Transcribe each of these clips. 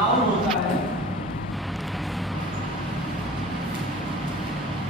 Noun होता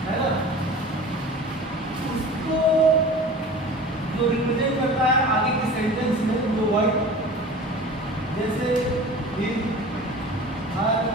है ना, उसको जो रिप्रेजेंट करता है आगे के सेंटेंस में जो वर्ड, जैसे हिम, हर,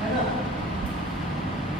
है ना,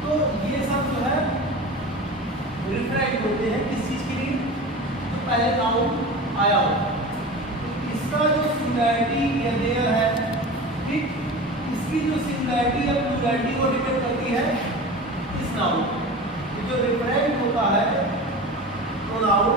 तो ये सब जो है रिफ्रेक्ट होते हैं किस चीज के लिए, जो पहले नाउन आया हो। तो इसका जो सिंगुलैरिटी या देयर है, ठीक, इसकी जो सिंगुलैरिटी या प्लूरैलिटी को डिपेंड करती है इस नाउन, जो रिफ्रेक्ट होता है प्रोनाउन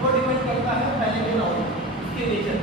वो डिपेंड करता है पहले के नाउन के नेचर,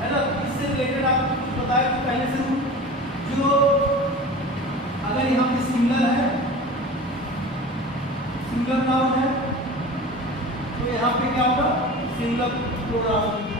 है ना। इससे रिलेटेड आपको कुछ बताया कि पहले से जो अगर यहाँ पे सिंगल है, सिंगल नाउन है, तो यहाँ पे क्या होगा, सिंगल प्रोनाउन।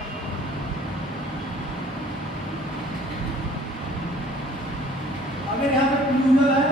अगर यहाँ पे प्लूरल है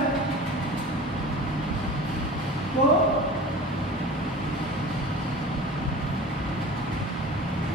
तो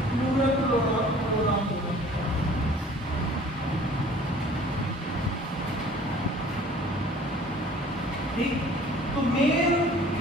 प्लूरल प्रोनाउन होगा। ठीक, तो मेन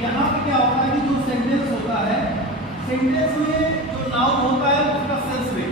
यहाँ पे क्या होता है कि जो सेंटेंस होता है, सेंटेंस में जो नाउन होता है उसका सेंस में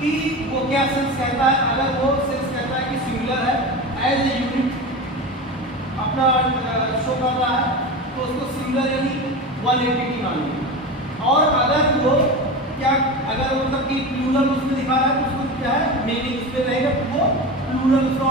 कि वो क्या सेंस कहता है। अगर वो सेंस कहता है कि सिंगुलर है, एज ए यूनिट अपना शो कर रहा है, तो उसको सिंगुलर यानी वन एंटिटी मानिए। और अगर वो क्या, अगर मतलब कि प्लूरल उसमें दिखा रहा है तो उसको क्या है, मीनिंग उसमें रहेगा, तो वो प्लूरल उसका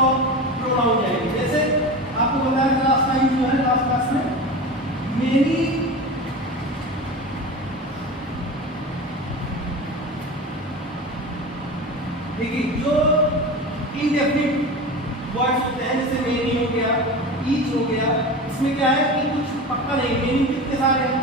प्रोनाउन जाएगी। जैसे आपको बताया था लास्ट टाइम जो है, लास्ट क्लास में, मेनी देखिए जो इनडेफिनिट वर्ड्स होते हैं, जैसे मेनी हो गया, ईच हो गया, इसमें क्या है कि कुछ पक्का नहीं, मेनी कितने सारे हैं,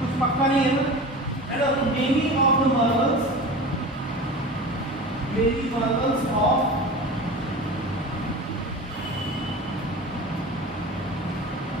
कुछ पक्का नहीं है ना, है ना। तो many of the marbles, many marbles of,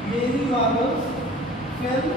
many marbles fell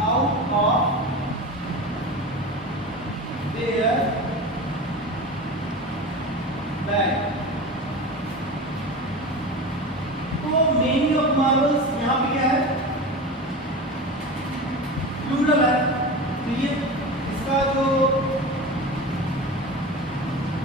out of their bag। तो मेनी ऑफ मार्बल्स यहाँ पे क्या है, प्लूरल है, तो ये इसका जो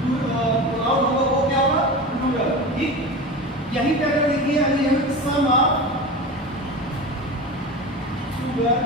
प्रोनाउन होगा वो क्या होगा, प्लूरल। ठीक, यही पैटर्न देखिए, अगर यहाँ some of sugar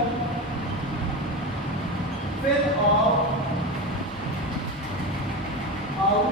fell out of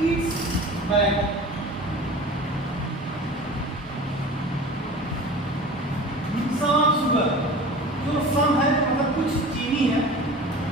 its bag। Some of sugar, जो सम है मतलब कुछ चीनी है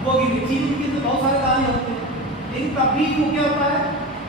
वो गिरी, चीनी के तो बहुत सारे दाने होते हैं, लेकिन तभी वो क्या होता है,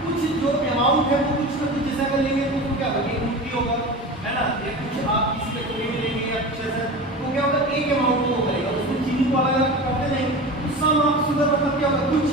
कुछ जो अमाउंट है वो कुछ ना कुछ जैसा कर लेंगे तो उसको क्या होगा, एक मुट्ठी होगा, है ना, या कुछ आप किसी कटोरी में लेंगे या कुछ ऐसा, वो क्या होगा, एक अमाउंट को करेगा, उसमें चीनी को अलग अलग करते नहीं। तो सम ऑफ शुगर मतलब क्या होगा, कुछ,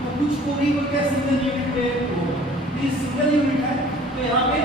तो कुछ को भी वो क्या सिंगल यूनिट में होगा, तो ये सिंगल यूनिट है, तो यहाँ पे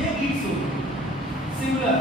ये ईट्स होगा, सिंगुलर,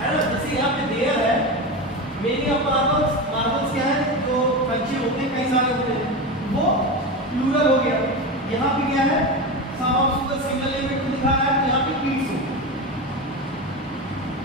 है ना। जैसे यहाँ पे देयर है, मेनी ऑफ मार्बल्स, मार्बल्स क्या है, जो कंचे होते हैं कई सारे होते हैं, वो प्लूरल हो गया। यहाँ पे क्या है, सम ऑफ शुगर सिंगल यूनिट में दिखा रहा है, यहाँ पे ईट्स होगा,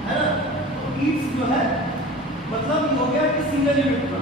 है ना। तो ईट्स जो है मतलब ये हो गया कि सिंगल यूनिट पर।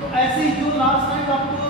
तो ऐसे ही जो लास्ट टाइम आपको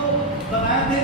बताए थे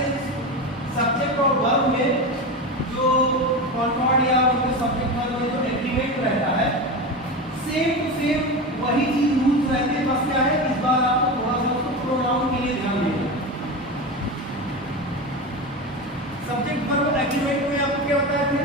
सब्जेक्ट और वर्ब में जो कॉन्कॉर्ड या उनके सब्जेक्ट वर्ब में जो एग्रीमेंट रहता है, सेम टू सेम वही चीज रूल्स रहते हैं, बस क्या है, इस बार आपको थोड़ा सा उसको प्रोनाउन के लिए ध्यान देना। सब्जेक्ट वर्ब एग्रीमेंट में आपको क्या बताया थे,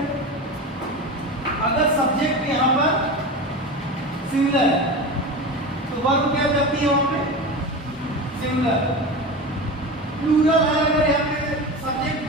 अगर सब्जेक्ट यहाँ पर सिंगुलर है तो वर्ब क्या करती है वहां पे, सिंगुलर। प्लूरल है अगर यहाँ पे सब्जेक्ट,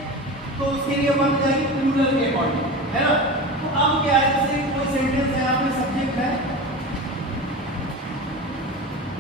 तो उसके लिए वर्ब जाएगी प्लूरल के अकॉर्डिंग, है ना। तो अब क्या है, जैसे कोई सेंटेंस है, यहाँ पे सब्जेक्ट है,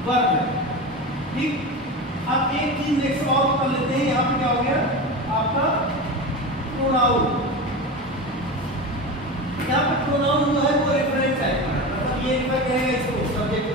वर्ब है, ठीक। अब एक चीज नेक्स्ट और कर लेते हैं, यहाँ पे क्या हो गया आपका प्रोनाउन। यहाँ पे प्रोनाउन जो है वो रेफरेंस है, मतलब ये रिफर करेगा इसको सब्जेक्ट को।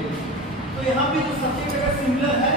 तो यहाँ पे जो सब्जेक्ट अगर सिंगुलर है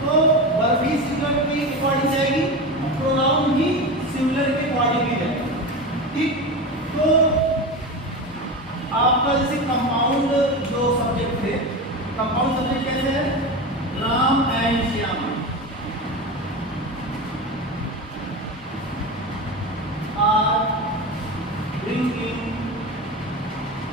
तो वर्ब भी सिंगुलर की अकॉर्डिंग जाएगी,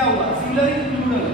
क्या हुआ, सिंगुलर या प्लूरल?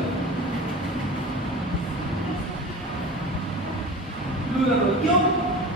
प्लूरल हो, क्यों?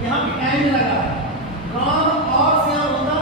यहाँ पे एंड लगा है, राम और श्याम होता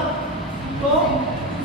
तो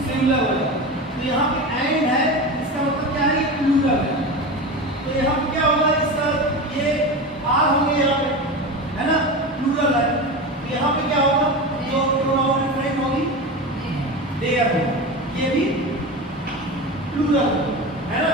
सिंगुलर हो जाता, तो यहाँ पे एंड है, इसका मतलब क्या है, ये प्लूरल है। तो यहाँ पे क्या होगा, इसका ये आर होंगे यहाँ पे, है ना, प्लूरल है, तो यहाँ पे क्या होगा, जो प्रोनाउन रिफरेंट होगी देयर होगा, ये भी प्लूरल है ना।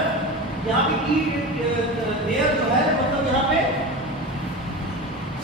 यहाँ पे की देयर जो है मतलब यहाँ पे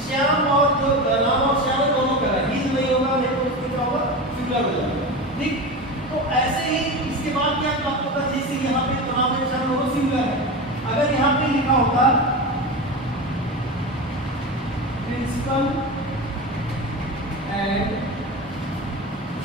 श्याम और जो राम और श्याम दोनों का है, ही नहीं होगा, नहीं तो उसके क्या होगा, सिंगुलर हो जाएगा, ठीक। तो ऐसे ही इसके बाद क्या बात होगा, जैसे यहाँ पे राम और श्याम दोनों सिंगुलर है, अगर यहाँ पे लिखा होता principal and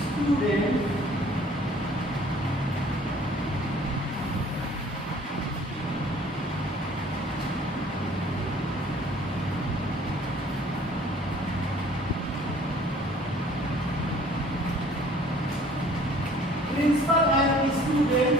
student, principal and student,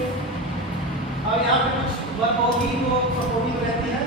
अब यहाँ पे कुछ वर्ब होगी तो सपोर्टिंग रहती है,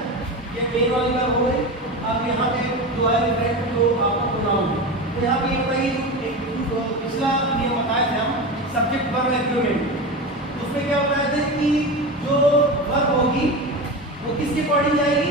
ये मेन वाली वर्ब हो गई। अब यहाँ पे जो है रिफरेंट जो आपका प्रोनाउन, तो यहाँ पे बताइए एक पिछला नियम बताए थे हम, सब्जेक्ट वर्ब एग्रीमेंट, उसमें क्या बताया था कि जो वर्ब होगी वो किसके अकॉर्डिंग जाएगी,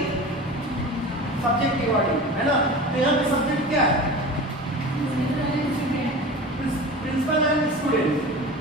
सब्जेक्ट के अकॉर्डिंग, है ना। तो यहाँ पे सब्जेक्ट क्या है, प्रिंसिपल एंड स्टूडेंट,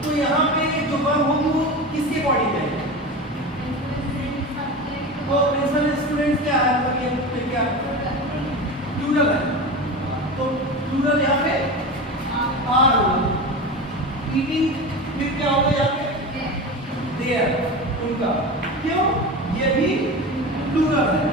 तो यहाँ पे जो वर्ब होगी वो किसके अकॉर्डिंग जाएगी, तो प्रिंसिपल स्टूडेंट क्या है, मतलब ये क्या प्लूरल है, तो प्लूरल यहाँ पे आर होगा, ईटिंग फिर क्या होगा यहाँ पे देयर उनका, क्यों, ये भी प्लूरल है।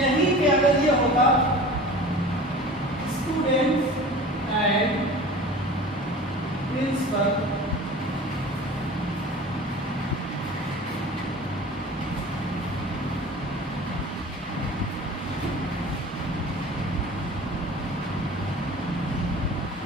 यहीं पे अगर ये होता स्टूडेंट्स एंड प्रिंसिपल,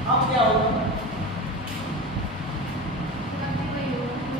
अब क्या होगा,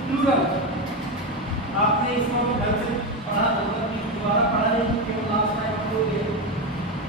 प्लूरल। आपने इसको घर से पढ़ा होगा कि दोबारा पढ़ा नहीं, केवल लास्ट टाइम आप लोग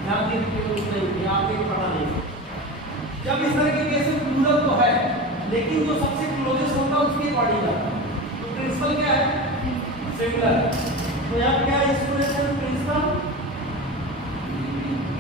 ध्यान दें, केवल नहीं आपने पढ़ा नहीं। जब इस तरह के केस में प्लूरल तो है, लेकिन जो सबसे क्लोजेस्ट होगा उसके अकॉर्डिंग जाता है, तो प्रिंसिपल क्या है, सिंगुलर, तो यहाँ क्या है, student and principal,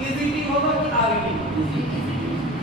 is eating होगा कि आर ईटिंग,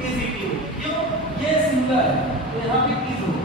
इज ईटिंग, क्यों, ये सिंगुलर है, तो यहाँ पे इज होगा,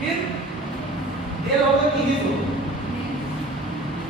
फिर देयर होगा कि हिज होगा,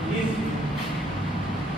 हिज।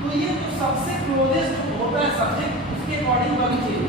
तो ये जो सबसे क्लोजेस्ट होता है सब्जेक्ट, उसके अकॉर्डिंग वर्ब चेंज,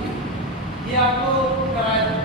ये आपको कराया था,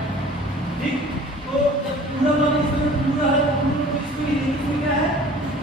ठीक। तो जब प्लूरल वाला इसमें प्लूरल है, तो इसको इंग्लिश में क्या है,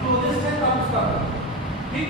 क्लोजेस्ट है, तब उसका, ठीक।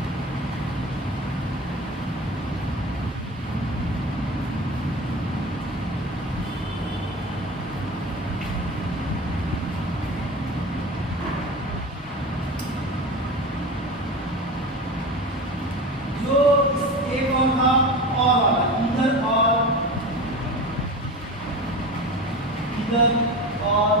और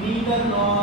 नीदर नॉर,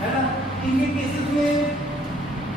है ना। इनके केसेस में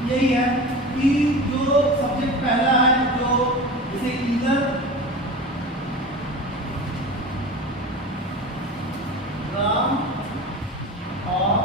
यही है कि जो सब्जेक्ट पहला है, जो जैसे ईदर, राम और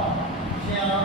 श्याम,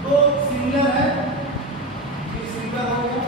तो सिंगुलर है, फिर सिंगुलर हो गया,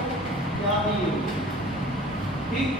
यहाँ भी हो, ठीक।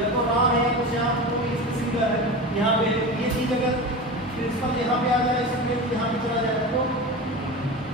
या तो राम है या तो श्याम, तो इसमें सिंगुलर है। यहाँ पे ये चीज अगर प्रिंसिपल यहाँ पे आ जाए, स्टूडेंट यहाँ पे चला जाए तो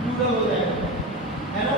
प्लूरल हो जाएगा, है ना।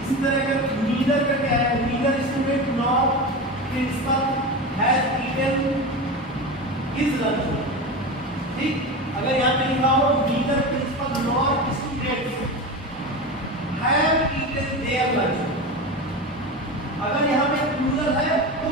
इसी तरह अगर नीदर का क्या है, neither student nor principal has eaten his lunch, ठीक। अगर यहाँ पे लिखा हो neither principal nor students have eaten their lunch, अगर यहाँ पे प्लूरल है तो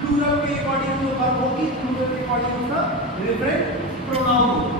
प्लूरल के अकॉर्डिंग जो वर्ब होगी, प्लूरल के अकॉर्डिंग उसका रेफरेंट प्रोनाउन होगा,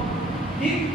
ठीक।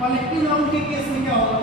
कलेक्टिव नाउन के केस में क्या होगा,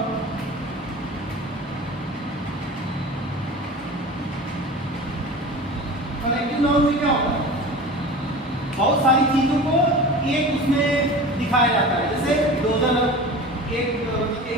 कलेक्टिव नाउन में क्या होगा, बहुत सारी चीजों को एक उसमें दिखाया जाता है। जैसे डोजन, एक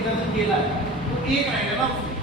दर्जन केला है तो एक आएगा ना उसमें,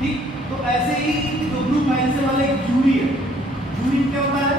ठीक। तो ऐसे ही जो ब्लू पेंसिल वाले एक जूरी है, जूरी में क्या होता है,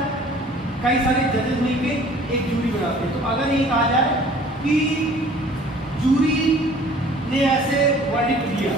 कई सारे जजेस मिलके एक जूरी बनाते हैं। तो अगर ये कहा जाए कि जूरी ने ऐसे वर्डिक्ट दिया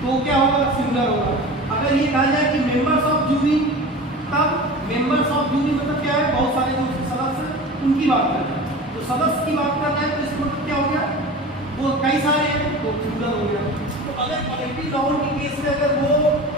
तो क्या होगा, सिंगुलर होगा। अगर ये कहा जाए कि मेंबर्स ऑफ जूरी, तब मेंबर्स ऑफ जूरी मतलब क्या है, बहुत सारे जो सदस्य उनकी बात कर रहे हैं, तो सदस्य की बात कर रहे हैं तो इसका मतलब क्या हो गया, वो कई सारे हैं तो सिंगुलर हो गया। तो अगर कलेक्टिव नाउन के केस में अगर वो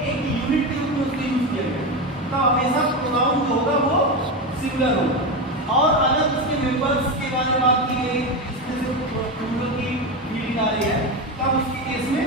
एक यूनिट के रूप में उसको यूज किया गया तो हमेशा प्रोनाउन जो होगा वो सिंगुलर होगा। और अगर उसके मेंबर्स के बारे में बात की गई, प्लूरल की फीलिंग आ रही है, तब उसके केस में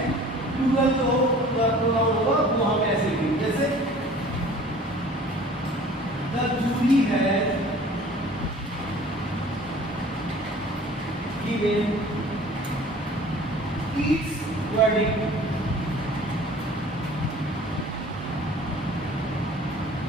प्लूरल जो प्रोनाउन होगा वो वहां पे ऐसे लिखेंगे, जैसे the jury has given its verdict,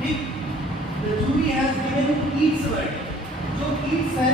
ठीक। The jury has given its verdict, जो इट्स है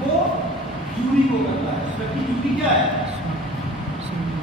वो जूरी को करता है, जबकि जूरी क्या है,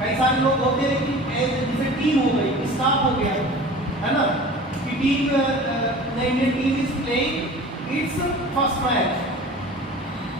कई सारे लोग होते हैं कि जैसे टीम हो गई, स्टाफ हो गया, है ना, कि team Indian team is playing it's first match,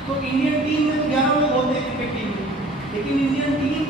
तो इंडियन टीम में 11 लोग होते हैं क्रिकेट टीम में, लेकिन इंडियन टीम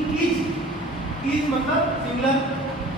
इज मतलब सिंगुलर,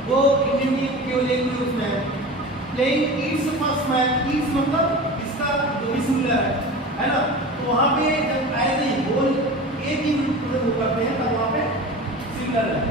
वो इंडियन टीम केवल एक में उसमें है, playing it's first match, it's मतलब इसका जो भी सिंगुलर है ना। तो वहाँ पे जब एज ए होल एक ही वो करते हैं तब वहाँ पे सिंगुलर है,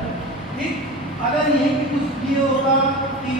ठीक। अगर यही कि कुछ ये होगा कि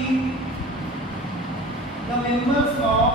the members of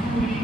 jury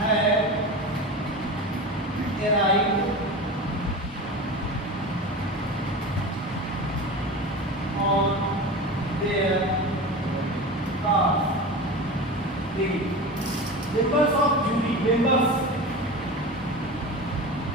have arrived on their task, the members of jury, members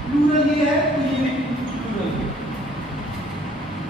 plural ये है तो ये भी प्लूरल है,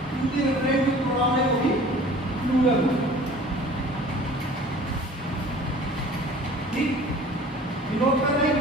क्योंकि रेफरेंट जो प्रोनाउन है वो भी प्लूरल है, ठीक। नोट कर रहे हैं,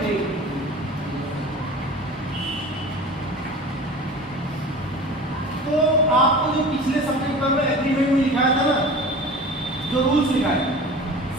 तो आपको जो पिछले सब्जेक्ट में एग्रीमेंट में लिखाया था ना, जो रूल्स लिखाए,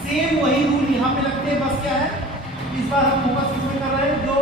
सेम वही रूल यहाँ पे लगते हैं, बस क्या है इस बार हम फोकस इसमें कर रहे हैं जो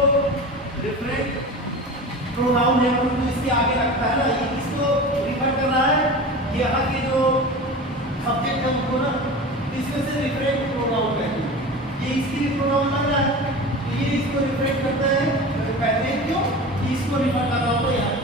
रेफरेंट प्रोनाउन है वो तो इसके आगे रखता है ना, ये इसको रिफर कर रहा है, यहाँ के जो सब्जेक्ट है उनको ना, इसमें से रेफरेंट प्रोनाउन कहते हैं, ये इसके लिए प्रोनाउन लग रहा है तो ये इसको रिफरेंट करता है, कहते हैं क्यों, इसको रिफर कर रहा होगा यहाँ।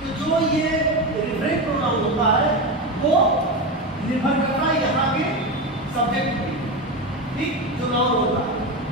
तो जो ये रेफरेंट प्रोनाउन होता है वो निर्भर करता है यहाँ के सब्जेक्ट पे, ठीक। जो नाउन होता है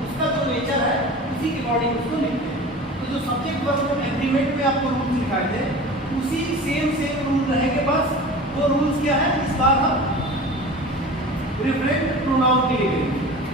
उसका जो नेचर है उसी के अकॉर्डिंग उसको लिखते हैं। तो जो सब्जेक्ट वर्ब एग्रीमेंट में आपको रूल्स दिखाए थे उसी सेम रूल रहेंगे, बस वो रूल्स क्या है इस बार हम रेफरेंट प्रोनाउन के लिए।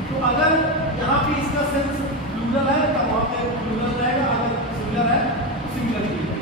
तो अगर यहाँ पे इसका सेंस प्लूरल है तो वहाँ पे प्लूरल रहेगा, अगर सिंगुलर है तो सिंगुलर ही रहेगा।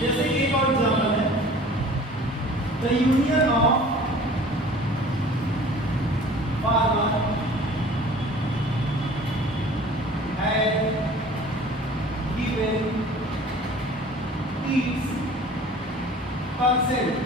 जैसे एक और एग्जाम्पल है, the union of farmer has given it's consent.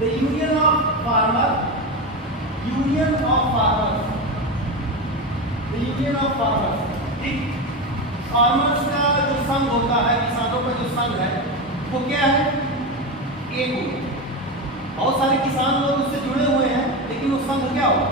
The union of farmers, ठीक, फार्मर्स का जो संघ होता है, किसानों का जो संघ है, वो क्या है? एक हो। बहुत सारे किसान लोग उससे जुड़े हुए हैं, लेकिन वो संघ क्या होगा?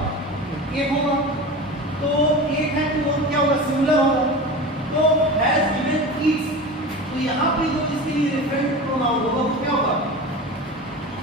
एक होगा। तो एक है तो वो क्या होगा? सिंगुलर होगा। तो हैज गिवन ईच, तो यहाँ पे जो इसके लिए रेफरेंट प्रोनाउन होगा वो क्या होगा?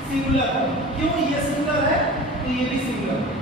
सिंगुलर। क्यों? ये सिंगुलर है तो ये भी सिंगुलर है,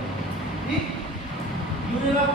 ठीक। Union of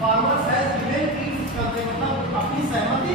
farmers has given each, इसका मतलब अपनी सहमति,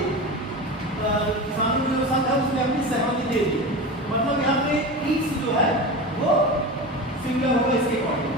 किसानों के जो संघ है उसने अपनी सहमति दे दी, मतलब यहाँ पे ईच जो है वो सिंगुलर होगा इसके अकॉर्डिंग।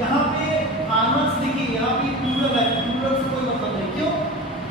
यहाँ पे फार्मर्स देखिए, यहाँ पे प्लूरल है, प्लूरल से कोई मतलब नहीं। क्यों?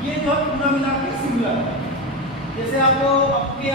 ये जो है पूरा मिला के सिंगुलर है। जैसे आपको आपके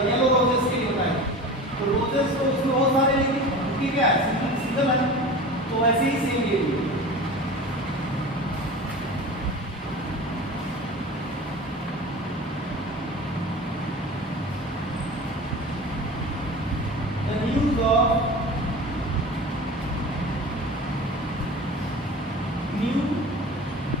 येलो रोजेस के लिए होता है, तो रोजेस तो उसमें बहुत सारे, लेकिन उनकी क्या है? सिंगल है। तो वैसे ही सेम ये भी।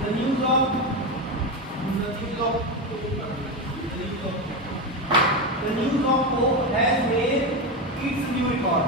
The news of new Pope has made its new record,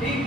ठीक।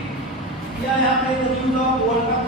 या यहाँ पे the news of World Cup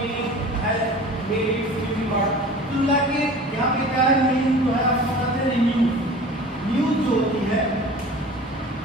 winning has made its new record। तो लाके यहाँ पे क्या है? मेन जो है आपको बताते हैं न्यूज जो होती है,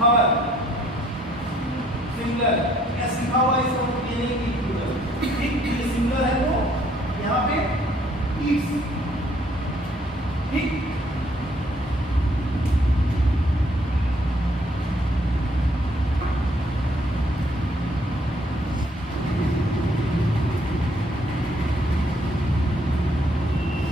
खबर, सिंगुलर, ऐसे लिखा हुआ है इसको, ये नहीं कि प्लूरल, ठीक। ये सिंगुलर है तो यहाँ पे ईट्स, ठीक।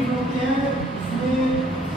होते हैं उसमें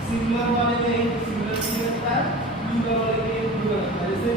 सिंगुलर वाले में एक सिंगुलर रहता है, प्लूरल वाले में एक प्लूरल रहता है। जैसे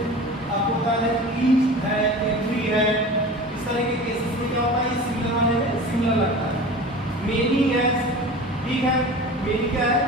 आपको पता है ईच है, एवरी है, इस तरह के केसेस में क्या होता है? सिंगुलर वाले में सिंगुलर लगता है। मेनी है, ठीक है, मेनी क्या है?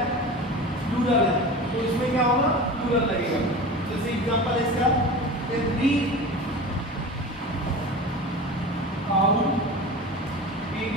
प्लूरल है, तो इसमें क्या होगा? प्लूरल लगेगा। जैसे एग्जांपल है इसका, एवरी काउ, पिग,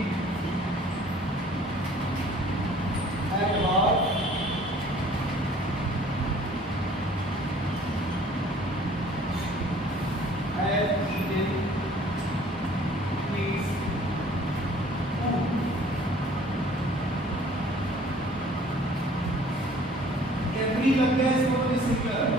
लग गया इसको तो सिंगुलर।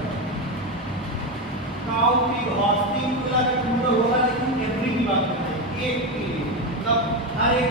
काउ पिग हॉर्स, तीन को मिला के प्लूरल होगा, लेकिन एवरी की बात करते हैं, एक के लिए, मतलब हर एक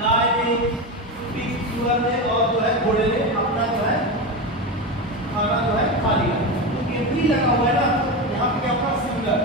गाय ने, पिग सुअर ने और जो है घोड़े ने अपना जो है खाना जो है खा लिया। तो एवरी लगा हुआ है ना, यहाँ पे क्या होगा? सिंगुलर।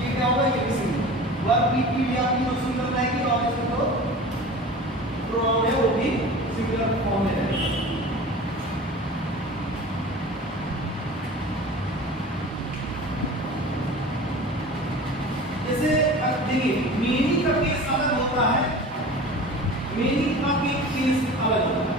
ये क्या होगा? ये भी सिंगुलर। वर्ब बी की भी आपकी जो सिंगुलर रहेगी और इसमें जो प्रोनाउन है वो भी सिंगुलर फॉर्म में रहेगा। देखिए मेनी का केस अलग होता है, मेनी का केस अलग होता है।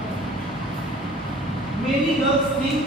Many girls think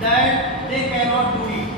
that they can not do it,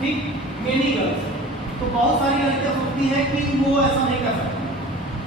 ठीक, मेनी गर्ल्स, तो बहुत सारी लड़कियां सोचती हैं कि वो ऐसा नहीं कर सकती,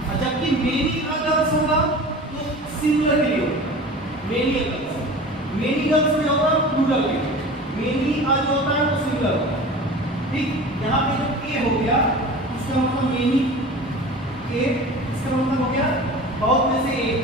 और जबकि मेनी का गर्ल्स होगा तो सिंगुलर के लिए होगा, मेनी गर्ल्स, मेनी गर्ल्स में होगा प्लूरल के, मेनी का जो होता है वो सिंगुलर होता है, ठीक। यहाँ पे जो के हो गया इसका मतलब मेनी के, इसका मतलब हो गया बहुत में से एक,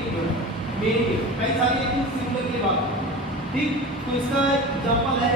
मेनी, कई सारी एक सिंगुलर की बात, ठीक। तो इसका एग्जांपल है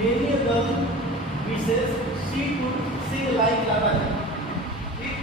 many a girl wishes she could sing like Lata Ji, ठीक।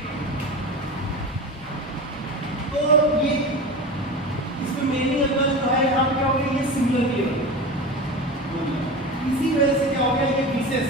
तो ये इसमें मेनी a girl जो है यहाँ क्या हो गया, ये सिंगुलर के लिए, इसी वजह से क्या हो गया, ये विशेष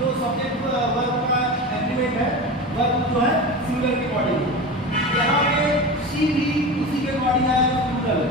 जो सब्जेक्ट वर्ब का एग्रीमेंट है, वर्ब जो है सिंगुलर के अकॉर्डिंग, यहाँ पे she भी उसी के अकॉर्डिंग आया जो प्लूरल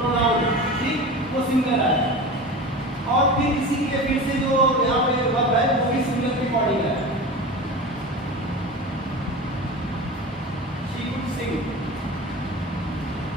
प्रोनाउन, ठीक, वो सिंगुलर आया, और फिर इसी के फिर से जो यहाँ पे वर्ब है वो भी सिंगुलर के अकॉर्डिंग है, she could sing,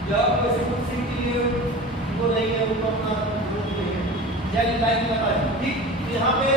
जब वैसे कुछ सिंग के लिए वो नहीं है, वो अपना जरूरत नहीं है, जैसे लाइक लगा है, ठीक। तो यहाँ पे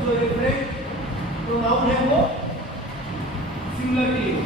जो रेफरेंट प्रोनाउन है वो सिंगुलर के लिए,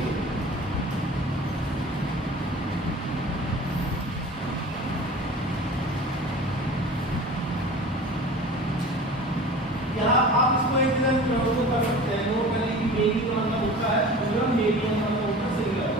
आप इसको एक तरह से कर सकते हैं, वो करने की मेनी का मतलब होता है प्लूरल, मेनी का मतलब होता है सिंगुलर।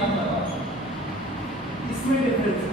नंबर ऑफ, इसमें डिफरेंस है,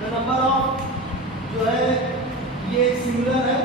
द नंबर ऑफ जो है ये सिंगुलर है,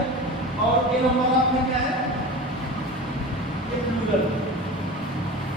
और ए नंबर ऑफ में क्या है, ये plural.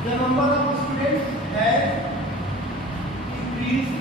The number of students has increased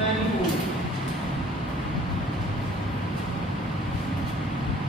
94,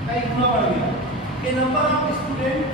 कई गुना बढ़ गया। A number of student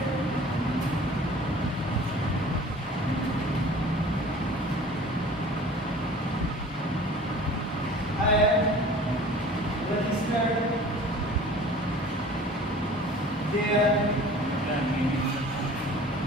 their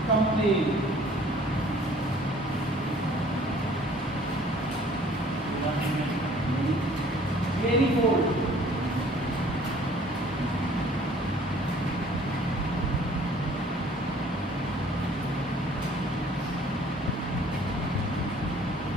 complaint. Manifold.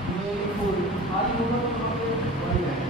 Manifold. I होगा तो बढ़ जाएगा।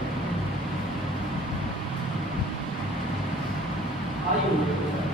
I होगा।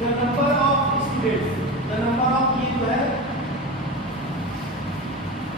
The number of students, the number of ये जो है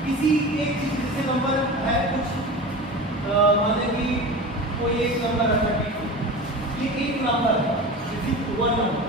किसी एक चीज जैसे नंबर है कुछ माने कि कोई एक नंबर है, ये एक नंबर है, वन नंबर।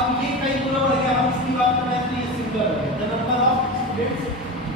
अब ये कई गुना बढ़ गया, हम इसकी बात कर रहे हैं, तो ये सिंगुलर है। The number of students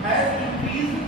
has increased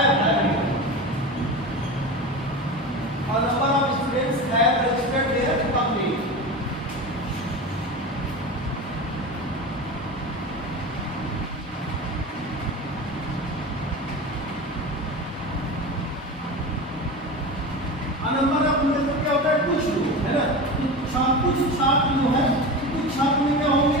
छात्र जो है, कुछ छात्र में क्या होंगे,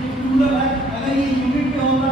ये प्लूरल है। अगर ये यूनिट में होता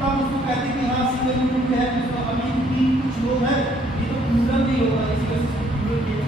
तब उसको कहते कि हाँ सिंगल यूनिट में है, तो अभी भी कुछ लोग हैं, ये तो प्लूरल नहीं होगा, इसी वजह से प्लूरल किया।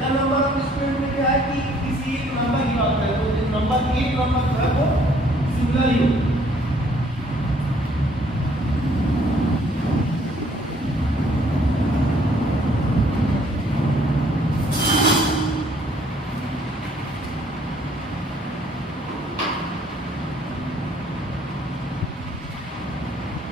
जब नंबर ऑफ स्टूडेंट में क्या है कि किसी एक नंबर की बात करें तो नंबर एक नंबर जो है वो सिंगुलर ही होगा।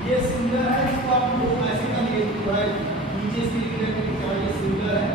ये सिंगुलर है, इसको आप लोग ऐसे का लिए नीचे से लिख रहे हैं कि ये सिंगुलर है,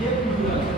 ये प्लूरल है।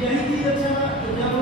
यही चीज अच्छा जब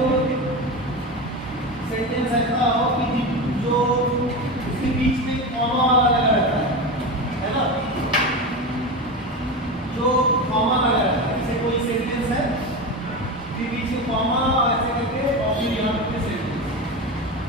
सेंटेंस ऐसा हो कि जो उसके बीच में कॉमा वाला लगा रहता है ना, जो कॉमा लगा रहता है, जैसे कोई सेंटेंस है फिर बीच में कॉमा ऐसे करके और फिर यहाँ पे सेंटेंस,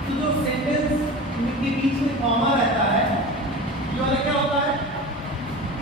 तो जो सेंटेंस के बीच में कॉमा रहता है ये वाला क्या होता है,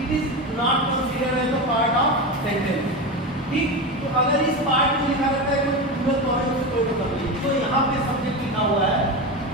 it is not considered as a part of sentence. ठीक, तो अगर इस पार्ट में लिखा रहता है कोई प्लूरल तो है उससे कोई मतलब नहीं। तो यहाँ पे सब्जेक्ट लिखा हुआ है,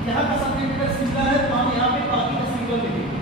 यहाँ का सब्जेक्ट अगर सिंगुलर है तो हम यहाँ पे बाकी का सिंगल लिखेंगे,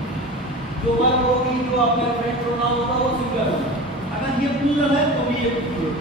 जो वर्ब होगी, जो आपका रेफरेंस प्रोनाउन होगा वो सिंगुलर होगा। अगर ये प्लूरल है तो भी ये प्लूरल।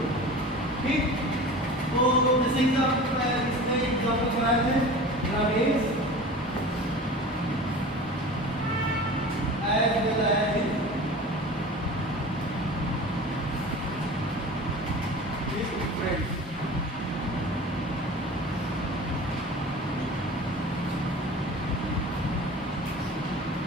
ठीक, तो जैसे इसमें एग्जांपल कराए थे ग्रामेस as well as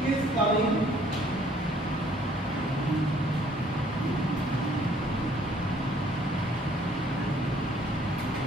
is coming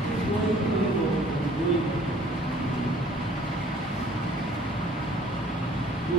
is going to the road, going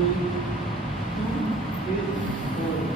to his road।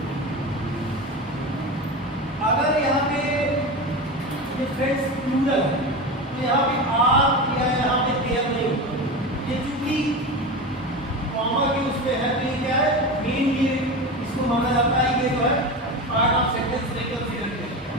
अगर यहाँ पे ये फ्रेंड्स प्लूरल है तो यहाँ पे आर या यहाँ पे देयर नहीं होगा, ये चूंकि कॉमा के उस पे है तो ये क्या है, मेन ये इसको माना जाता है, ये जो है पार्ट ऑफ सेंटेंस नहीं कंसीडर किया जाता,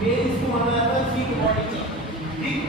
मेन इसको माना जाता है सी के बॉडी का। ठीक,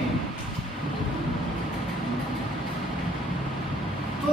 तो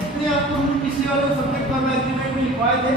जितने आपको हम पिछले वाले सब्जेक्ट का एग्रीमेंट में लिखवाए थे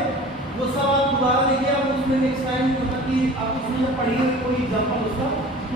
वो सब आप दोबारा देखिए, आप उसमें नेक्स्ट टाइम मतलब कि आप उसमें जब पढ़िए कोई एग्जांपल उसका,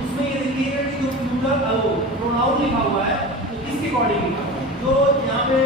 उसमें ये देखिएगा कि जो प्लूरल वो प्रोनाउन लिखा हुआ है तो किसके अकॉर्डिंग लिखा हुआ है, जो यहाँ पे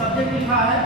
सब्जेक्ट लिखा है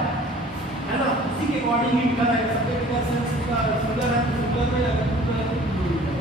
ना, उसी के अकॉर्डिंग ही लिखा है। सब्जेक्ट का सेंस का सिंगुलर है तो सिंगुलर में अगर प्लूरल है तो प्लूरल में।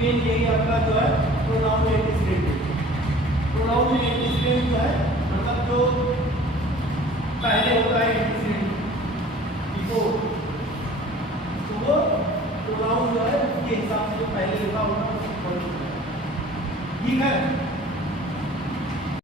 मेन यही आपका जो है प्रोनाउन एंटीसीडेंट, प्रोनाउन में एंटीसीडेंट जो